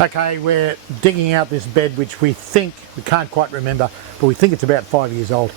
Okay, we're digging out this bed which we can't quite remember, but we think it's about 5 years old.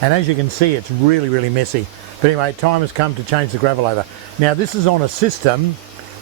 And as you can see, it's really messy. But anyway, time has come to change the gravel over. Now this is on a system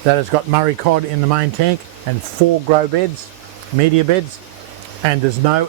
that has got Murray cod in the main tank and 4 grow beds, media beds, and there's no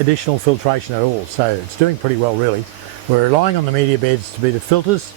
additional filtration at all. So it's doing pretty well really. We're relying on the media beds to be the filters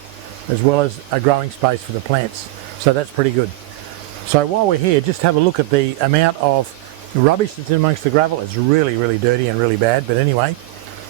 as well as a growing space for the plants. So that's pretty good. So while we're here, just have a look at the amount of rubbish that's in amongst the gravel. It's really dirty and really bad, but anyway,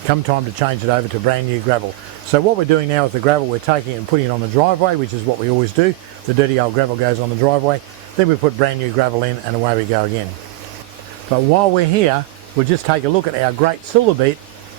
come time to change it over to brand new gravel. So what we're doing now with the gravel, we're taking it and putting it on the driveway, which is what we always do. The dirty old gravel goes on the driveway, then we put brand new gravel in and away we go again. But while we're here, we'll just take a look at our great silver beet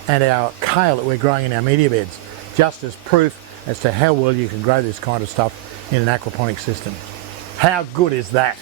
and our kale that we're growing in our media beds, just as proof as to how well you can grow this kind of stuff in an aquaponic system. How good is that?